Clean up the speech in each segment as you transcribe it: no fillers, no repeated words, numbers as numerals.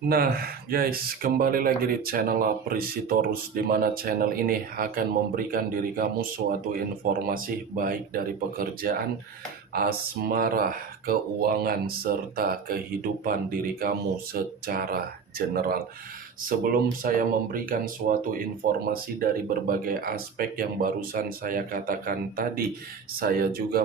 Nah, guys, kembali lagi di channel Apresitorus, di mana channel ini akan memberikan diri kamu suatu informasi baik dari pekerjaan, asmara, keuangan, serta kehidupan diri kamu secara general. Sebelum saya memberikan suatu informasi dari berbagai aspek yang barusan saya katakan tadi, saya juga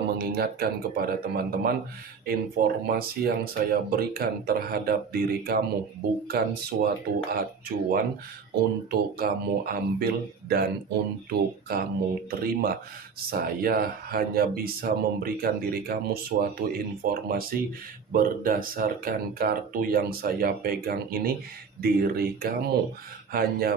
mengingatkan kepada teman-teman, informasi yang saya berikan terhadap diri kamu bukan suatu acuan untuk kamu ambil dan untuk kamu terima. Saya hanya bisa memberikan diri kamu suatu informasi berdasarkan kartu yang saya pegang ini. Diri kamu hanya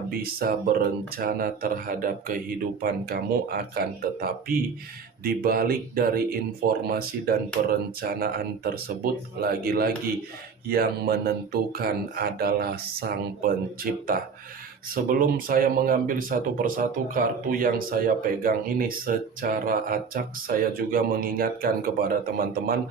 bisa berencana terhadap kehidupan kamu, akan tetapi di balik dari informasi dan perencanaan tersebut, lagi-lagi yang menentukan adalah Sang Pencipta. Sebelum saya mengambil satu persatu kartu yang saya pegang ini secara acak, saya juga mengingatkan kepada teman-teman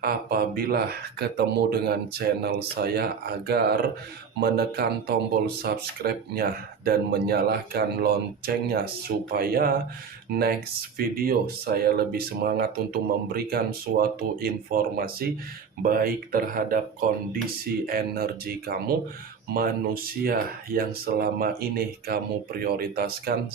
apabila ketemu dengan channel saya agar menekan tombol subscribe-nya dan menyalakan loncengnya supaya next video saya lebih semangat untuk memberikan suatu informasi baik terhadap kondisi energi kamu, manusia yang selama ini kamu prioritaskan,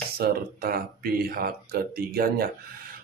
serta pihak ketiganya.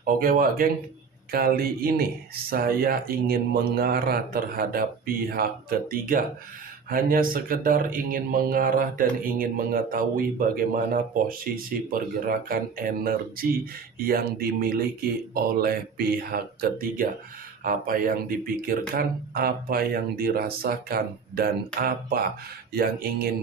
Oke Wak Geng, kali ini saya ingin mengarah terhadap pihak ketiga. Hanya sekedar ingin mengarah dan ingin mengetahui bagaimana posisi pergerakan energi yang dimiliki oleh pihak ketiga. Apa yang dipikirkan, apa yang dirasakan, dan apa yang ingin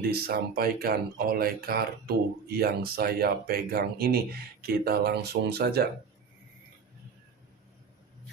disampaikan oleh kartu yang saya pegang ini. Kita langsung saja.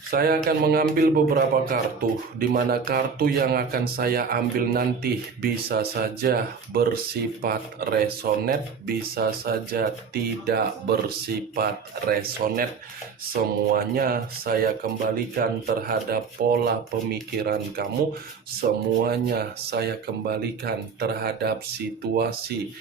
Saya akan mengambil beberapa kartu, di mana kartu yang akan saya ambil nanti bisa saja bersifat resonet, bisa saja tidak bersifat resonet. Semuanya saya kembalikan terhadap pola pemikiran kamu, semuanya saya kembalikan terhadap situasi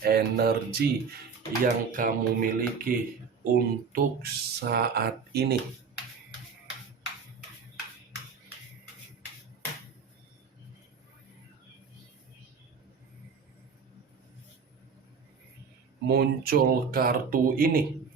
energi yang kamu miliki untuk saat ini. Muncul kartu ini.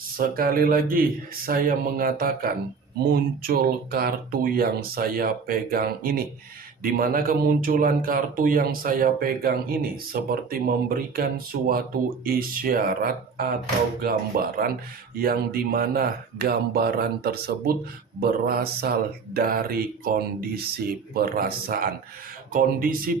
Sekali lagi saya mengatakan muncul kartu yang saya pegang ini, di mana kemunculan kartu yang saya pegang ini seperti memberikan suatu isyarat atau gambaran yang dimana gambaran tersebut berasal dari kondisi perasaan. Kondisi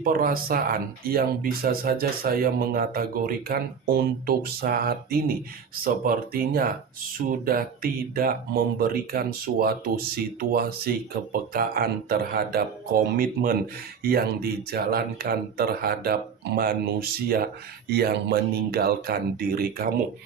perasaan yang bisa saja saya mengategorikan untuk saat ini sepertinya sudah tidak memberikan suatu situasi kepekaan terhadap komitmen yang dijalankan terhadap manusia yang meninggalkan diri kamu.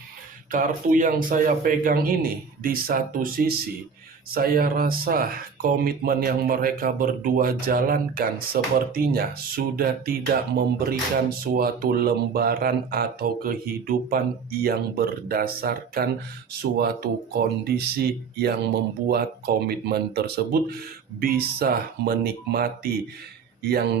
Kartu yang saya pegang ini, di satu sisi saya rasa komitmen yang mereka berdua jalankan sepertinya sudah tidak memberikan suatu lembaran atau kehidupan yang berdasarkan suatu kondisi yang membuat komitmen tersebut bisa menikmati yang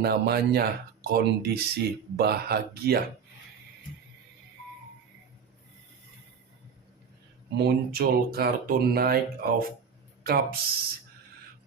namanya kondisi bahagia. Muncul kartu Knight of Cups,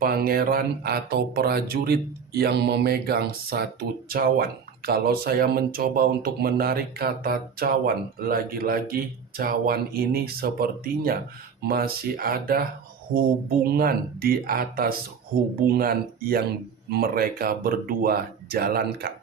pangeran atau prajurit yang memegang satu cawan. Kalau saya mencoba untuk menarik kata cawan, lagi-lagi cawan ini sepertinya masih ada hubungan di atas hubungan yang mereka berdua jalankan.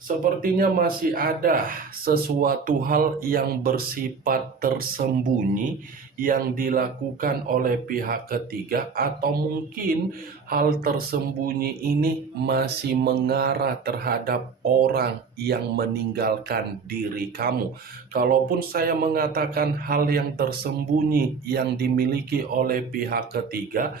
Sepertinya masih ada sesuatu hal yang bersifat tersembunyi yang dilakukan oleh pihak ketiga, atau mungkin hal tersembunyi ini masih mengarah terhadap orang yang meninggalkan diri kamu. Kalaupun saya mengatakan hal yang tersembunyi yang dimiliki oleh pihak ketiga,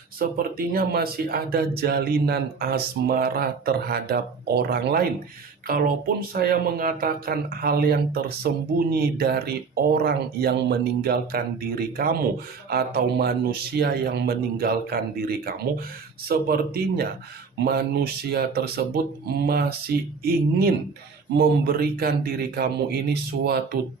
sepertinya masih ada jalinan asmara terhadap orang lain. Kalaupun saya mengatakan hal yang tersembunyi dari orang yang meninggalkan diri kamu atau manusia yang meninggalkan diri kamu, sepertinya manusia tersebut masih ingin memberikan diri kamu ini suatu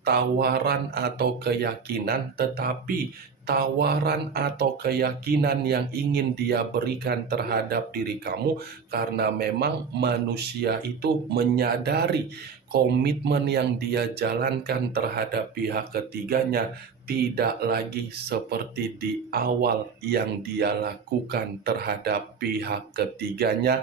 tawaran atau keyakinan, tetapi tawaran atau keyakinan yang ingin dia berikan terhadap diri kamu, karena memang manusia itu menyadari komitmen yang dia jalankan terhadap pihak ketiganya tidak lagi seperti di awal yang dia lakukan terhadap pihak ketiganya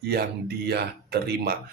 yang dia terima.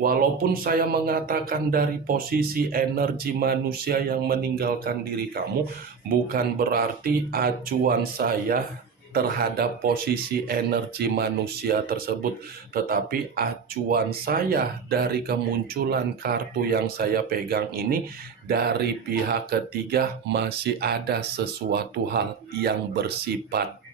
Walaupun saya mengatakan dari posisi energi manusia yang meninggalkan diri kamu, bukan berarti acuan saya terhadap posisi energi manusia tersebut, tetapi acuan saya dari kemunculan kartu yang saya pegang ini, dari pihak ketiga masih ada sesuatu hal yang bersifat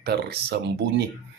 tersembunyi.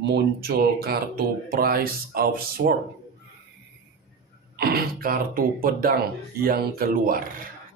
Muncul kartu Price of Sword, kartu pedang yang keluar.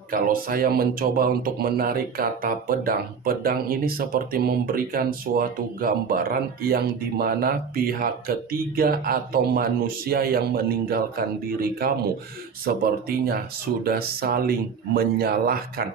Kalau saya mencoba untuk menarik kata pedang, pedang ini seperti memberikan suatu gambaran yang dimana pihak ketiga atau manusia yang meninggalkan diri kamu sepertinya sudah saling menyalahkan.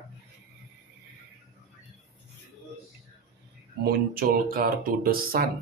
Muncul kartu The Sun,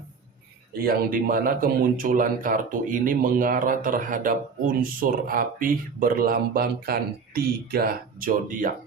yang dimana kemunculan kartu ini mengarah terhadap unsur api berlambangkan 3 zodiak: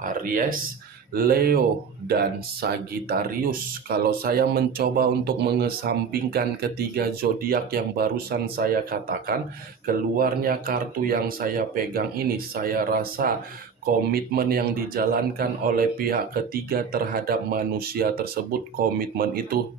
Aries, Leo, dan Sagittarius. Kalau saya mencoba untuk mengesampingkan ketiga zodiak yang barusan saya katakan, keluarnya kartu yang saya pegang ini, saya rasa komitmen yang dijalankan oleh pihak ketiga terhadap manusia tersebut, komitmen itu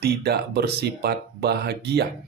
tidak bersifat bahagia.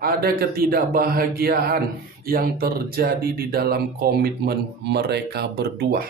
Ada ketidakbahagiaan yang terjadi di dalam komitmen mereka berdua.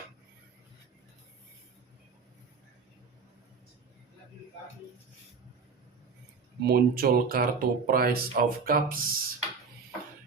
Muncul kartu Price of Cups.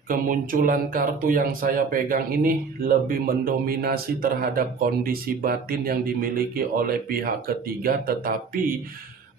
Kemunculan kartu yang saya pegang ini lebih mendominasi terhadap kondisi batin yang dimiliki oleh pihak ketiga, tetapi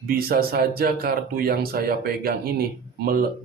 bisa saja kartu yang saya pegang ini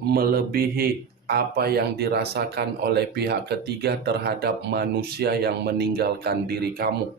melebihi apa yang dirasakan oleh pihak ketiga terhadap manusia yang meninggalkan diri kamu.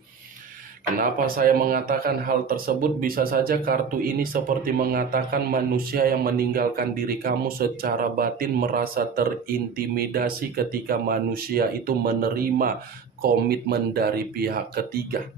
Kenapa saya mengatakan hal tersebut? Bisa saja kartu ini seperti mengatakan manusia yang meninggalkan diri kamu secara batin merasa terintimidasi ketika manusia itu menerima komitmen dari pihak ketiga.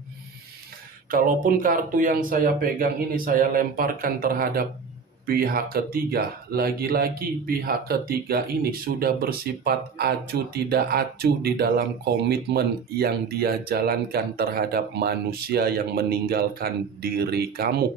Kalaupun kartu yang saya pegang ini saya lemparkan terhadap pihak ketiga, lagi-lagi pihak ketiga ini sudah bersifat acuh tidak acuh di dalam komitmen yang dia jalankan terhadap manusia yang meninggalkan diri kamu.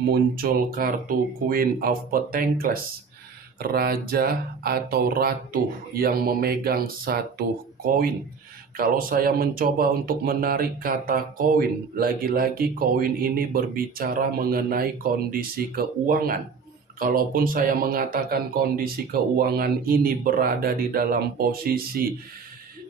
Muncul kartu Queen of Pentacles, raja atau ratu yang memegang satu koin. Kalau saya mencoba untuk menarik kata koin, lagi-lagi koin ini berbicara mengenai kondisi keuangan. Kalaupun saya mengatakan kondisi keuangan ini berada di dalam posisi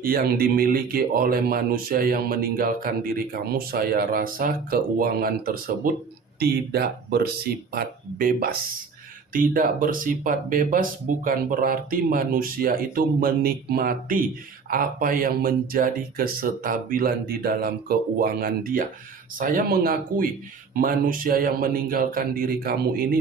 yang dimiliki oleh manusia yang meninggalkan diri kamu, saya rasa keuangan tersebut tidak bersifat bebas. Tidak bersifat bebas bukan berarti manusia itu menikmati apa yang menjadi kestabilan di dalam keuangan dia. Saya mengakui manusia yang meninggalkan diri kamu ini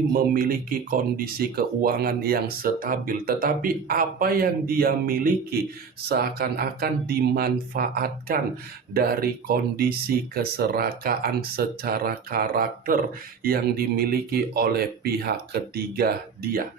memiliki kondisi keuangan yang stabil, tetapi apa yang dia miliki seakan-akan dimanfaatkan dari kondisi keserakahan secara karakter yang dimiliki oleh pihak ketiga dia.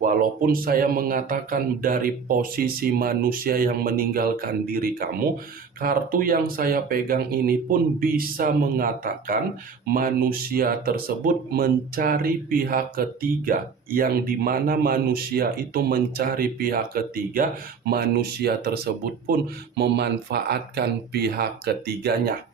Walaupun saya mengatakan dari posisi manusia yang meninggalkan diri kamu, kartu yang saya pegang ini pun bisa mengatakan manusia tersebut mencari pihak ketiga, yang dimana manusia itu mencari pihak ketiga, manusia tersebut pun memanfaatkan pihak ketiganya.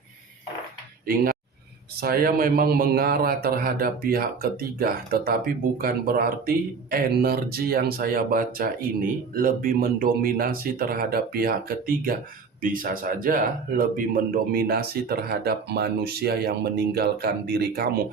Ingat, saya memang mengarah terhadap pihak ketiga, tetapi bukan berarti energi yang saya baca ini lebih mendominasi terhadap pihak ketiga. Bisa saja lebih mendominasi terhadap manusia yang meninggalkan diri kamu.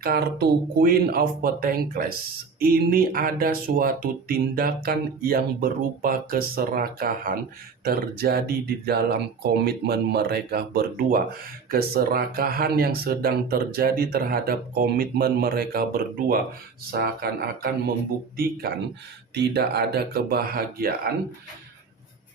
Kartu Queen of Pentacles ini ada suatu tindakan yang berupa keserakahan terjadi di dalam komitmen mereka berdua. Keserakahan yang sedang terjadi terhadap komitmen mereka berdua seakan-akan membuktikan tidak ada kebahagiaan,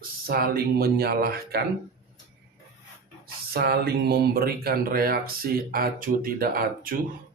saling menyalahkan, saling memberikan reaksi acuh tidak acuh.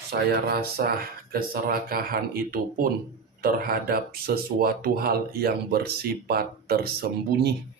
Saya rasa keserakahan itu pun terhadap sesuatu hal yang bersifat tersembunyi.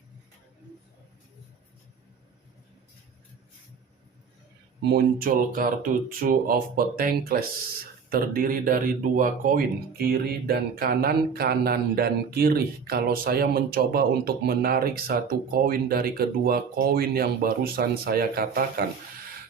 Muncul kartu Two of Pentacles, terdiri dari dua koin, kiri dan kanan, kanan dan kiri. Kalau saya mencoba untuk menarik satu koin dari kedua koin yang barusan saya katakan,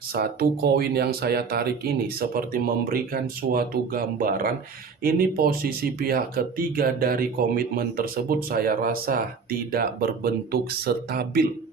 satu koin yang saya tarik ini seperti memberikan suatu gambaran. Ini posisi pihak ketiga dari komitmen tersebut saya rasa tidak berbentuk stabil,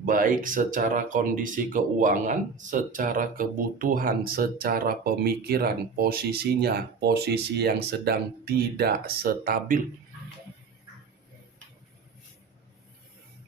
baik secara kondisi keuangan, secara kebutuhan, secara pemikiran. Posisinya posisi yang sedang tidak stabil.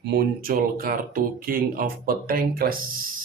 Muncul kartu King of Pentacles,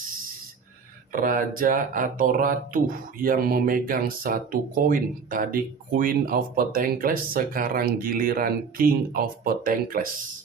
raja atau ratu yang memegang satu koin. Tadi Queen of Pentacles, sekarang giliran King of Pentacles.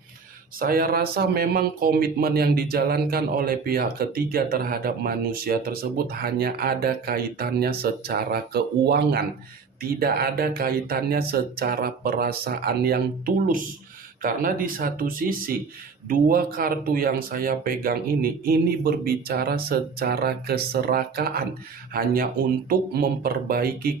Saya rasa memang komitmen yang dijalankan oleh pihak ketiga terhadap manusia tersebut hanya ada kaitannya secara keuangan, tidak ada kaitannya secara perasaan yang tulus. Karena di satu sisi, dua kartu yang saya pegang ini berbicara secara keserakahan, hanya untuk memperbaiki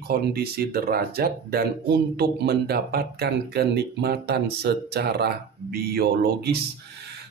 kondisi derajat dan untuk mendapatkan kenikmatan secara biologis.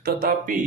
Tetapi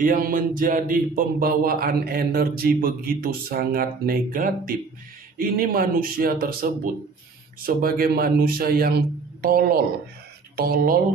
yang menjadi pembawaan energi begitu sangat negatif, ini manusia tersebut sebagai manusia yang tolol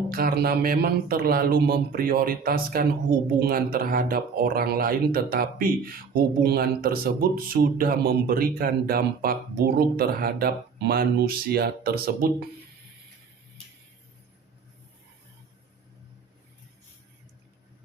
karena memang terlalu memprioritaskan hubungan terhadap orang lain, tetapi hubungan tersebut sudah memberikan dampak buruk terhadap manusia tersebut.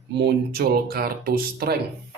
Muncul kartu Strength,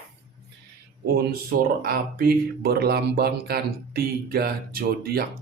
unsur api berlambangkan 3 zodiak,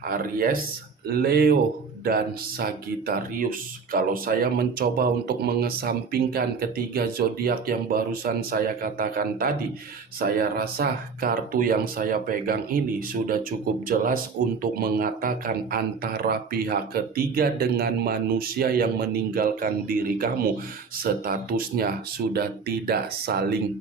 Aries, Leo, dan Sagittarius. Kalau saya mencoba untuk mengesampingkan ketiga zodiak yang barusan saya katakan tadi, saya rasa kartu yang saya pegang ini sudah cukup jelas untuk mengatakan antara pihak ketiga dengan manusia yang meninggalkan diri kamu, statusnya sudah tidak saling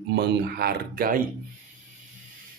menghargai.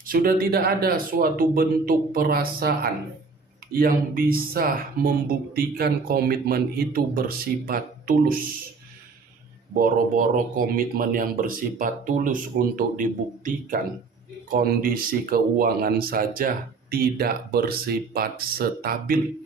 Sudah tidak ada suatu bentuk perasaan yang bisa membuktikan komitmen itu bersifat tulus. Boro-boro komitmen yang bersifat tulus untuk dibuktikan, kondisi keuangan saja tidak bersifat stabil.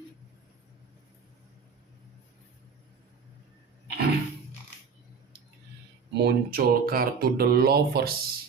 Muncul kartu The Lovers.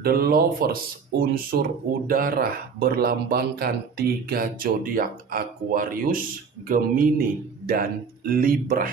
The Lovers, unsur udara, berlambangkan 3 zodiak, Aquarius, Gemini, dan Libra.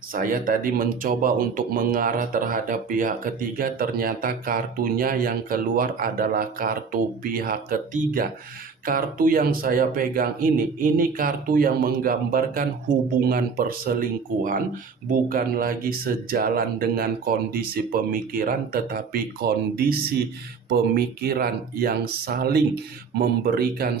Saya tadi mencoba untuk mengarah terhadap pihak ketiga, ternyata kartunya yang keluar adalah kartu pihak ketiga. Kartu yang saya pegang ini kartu yang menggambarkan hubungan perselingkuhan, bukan lagi sejalan dengan kondisi pemikiran, tetapi kondisi pemikiran yang saling memberikan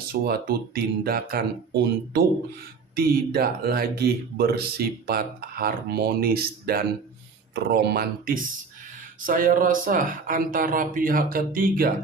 suatu tindakan untuk tidak lagi bersifat harmonis dan romantis. Saya rasa antara pihak ketiga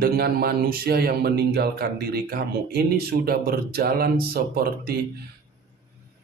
dengan manusia yang meninggalkan diri kamu ini sudah berjalan seperti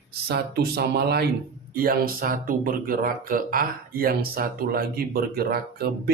satu sama lain. Yang satu bergerak ke A, yang satu lagi bergerak ke B.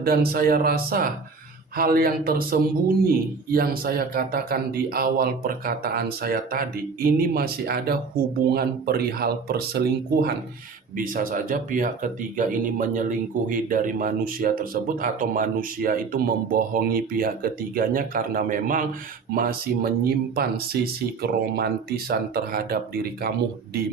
Dan saya rasa hal yang tersembunyi yang saya katakan di awal perkataan saya tadi, ini masih ada hubungan perihal perselingkuhan. Bisa saja pihak ketiga ini menyelingkuhi dari manusia tersebut, atau manusia itu membohongi pihak ketiganya karena memang masih menyimpan sisi keromantisan terhadap diri kamu di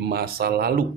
masa lalu.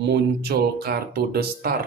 Muncul kartu The Star.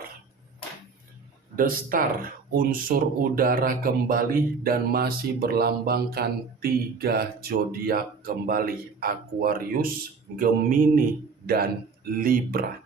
The Star, unsur udara kembali dan masih berlambangkan 3 zodiak kembali: Aquarius, Gemini, dan Libra.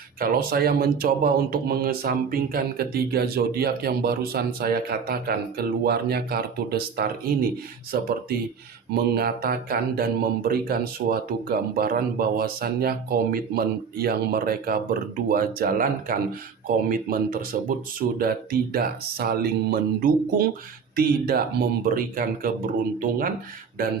Kalau saya mencoba untuk mengesampingkan ketiga zodiak yang barusan saya katakan, keluarnya kartu The Star ini seperti mengatakan dan memberikan suatu gambaran bahwasannya komitmen yang mereka berdua jalankan, komitmen tersebut sudah tidak saling mendukung, tidak memberikan keberuntungan, dan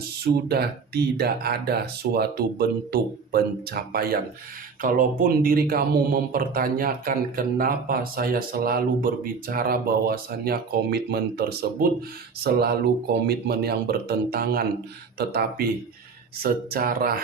sudah tidak ada suatu bentuk pencapaian. Kalaupun diri kamu mempertanyakan kenapa saya selalu berbicara bahwasannya komitmen tersebut selalu komitmen yang bertentangan, tetapi secara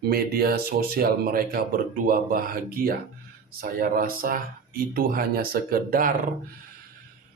media sosial mereka berdua bahagia, saya rasa itu hanya sekedar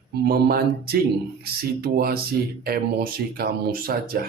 memancing situasi emosi kamu saja.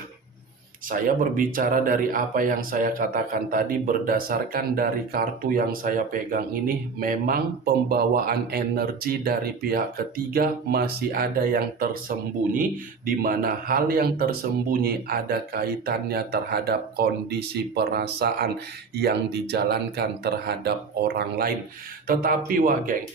Saya berbicara dari apa yang saya katakan tadi berdasarkan dari kartu yang saya pegang ini. Memang pembawaan energi dari pihak ketiga masih ada yang tersembunyi, di mana hal yang tersembunyi ada kaitannya terhadap kondisi perasaan yang dijalankan terhadap orang lain. Tetapi geng,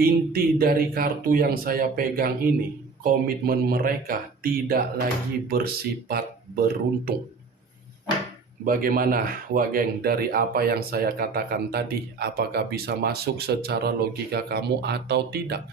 inti dari kartu yang saya pegang ini, komitmen mereka tidak lagi bersifat beruntung. Bagaimana geng, dari apa yang saya katakan tadi, apakah bisa masuk secara logika kamu atau tidak?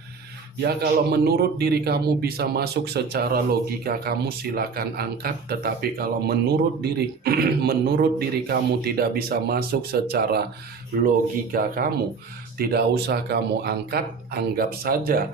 Ya, kalau menurut diri kamu bisa masuk secara logika kamu, silakan angkat. Tetapi kalau menurut diri menurut diri kamu tidak bisa masuk secara logika kamu, tidak usah kamu angkat. Anggap saja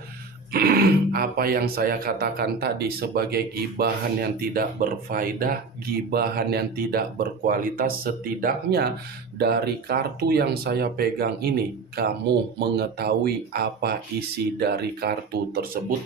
apa yang saya katakan tadi sebagai gibahan yang tidak berfaedah, gibahan yang tidak berkualitas. Setidaknya dari kartu yang saya pegang ini, kamu mengetahui apa isi dari kartu tersebut.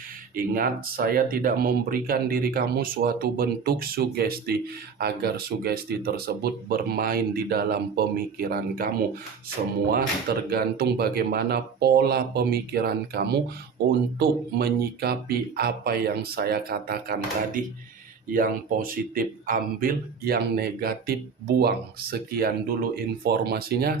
Ingat, saya tidak memberikan diri kamu suatu bentuk sugesti agar sugesti tersebut bermain di dalam pemikiran kamu. Semua tergantung bagaimana pola pemikiran kamu untuk menyikapi apa yang saya katakan tadi. Yang positif ambil, yang negatif buang. Sekian dulu informasinya.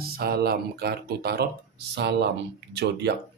Salam kartu tarot, salam zodiak.